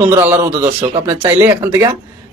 সুন্দর আল্লাহর মতো দর্শক আপনার চাইলে এখান থেকে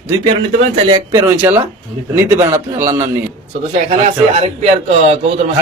2 পেয়ার নিতে পারেন, চাইলে 1 পেয়ার ইনশাআল্লাহ নিতে পারেন আপনি আল্লাহর নাম নিয়ে। তো দর্শক এখানে আছে আরেক পেয়ার কবুতর মাছ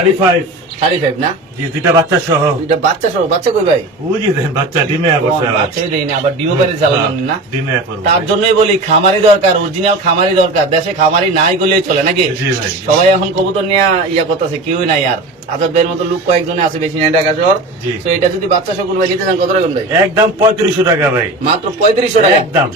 35 না জি, দুইটা বাচ্চা সহ। দুইটা বাচ্চা সহ। বাচ্চা কই ভাই? বুঝি দেন, বাচ্চা ডিমে বসে আবার। বাচ্চাই দেই না, আবার ডিমও বাইরে চালান না। ডিমে পড়বে। তার জন্যই বলি খামারি দরকার, অরিজিনাল খামারি দরকার। দেশে খামারি নাই গলেই চলে নাকি? জি ভাই। সবাই এখন কবুতর নিয়ে ইয়া করতেছে, কেউই নাই আর। আজাদের মতো লোক কয়েকজনে আছে, বেশি নাই ঢাকা শহর। তো এটা যদি বাচ্চা সকল ভাই নিতে চান কত রাখবেন ভাই? একদম 3500 টাকা ভাই। মাত্র 3500 টাকা। একদম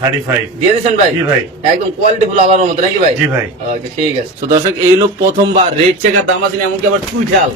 35 দিয়ে দিবেন ভাই? জি ভাই। একদম কোয়ালিটি ফুল আলার মতো নাকি ভাই? জি ভাই। ওকে ঠিক আছে। তো দর্শক এই লোক প্রথমবার রেড চেকার দামাসিন, এমনকি আবার চুইঠাল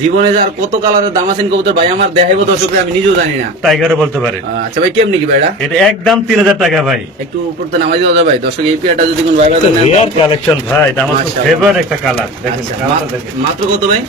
জীবনে যার কত কালারের দামাসিন কবুতর ভাই আমার দেখাইবো দর্শকরা, আমি নিজেও জানি না। টাইগারও বলতে পারে। আচ্ছা ভাই কেমনি কি ভাই এটা একদম 3000 টাকা ভাই। একটু উপর তো নামাই দেওয়া যায় ভাই। দর্শক এই পেয়ারটা যদি কোন ভাই রেয়ার কালেকশন ভাই, আমার ফেভারিট একটা কালার। দেখেন কালারটা দেখেন। মাত্র কত ভাই?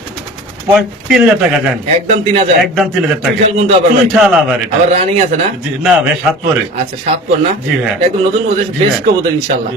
3000 টাকা জান। একদম 3000। একদম 3000 টাকা। চুইঠাল কোনটা আবার ভাই? চুইঠাল আবার এটা। আবার রানিং আছে না? জি না ভাই, 7 পরে। আচ্ছা 7 পর না? জি ভাই। একদম নতুন কবুতর, বেশ কবুতর ইনশাআল্লাহ।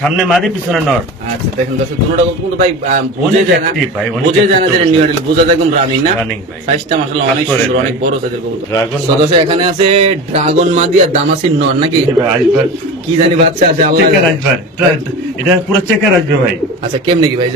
সামনে মাদি পিছনে নর। আচ্ছা দেখেন দর্শক দুটোটা কিন্তু ভাই বুঝে যায় না, active ভাই, অনেক বুঝে যায় না যে active নিউ মডেল, বোঝা যায় একদম রানিং না? রানিং ভাই। সাইজটা মাশাআল্লাহ অনেক করে সুন্দর, ভাই। অনেক বড় সাইজের কবুতর। ড্রাগন সদস্য এখানে আছে ড্রাগন মাদি আর দামাসিন নর নাকি? জি ভাই, আসবে। কি জানি বাচ্চা আছে আল্লাহ চেকার জানে। আসবে। এটা পুরো চেকার আসবে ভাই। আচ্ছা কেমনে কি ভাই?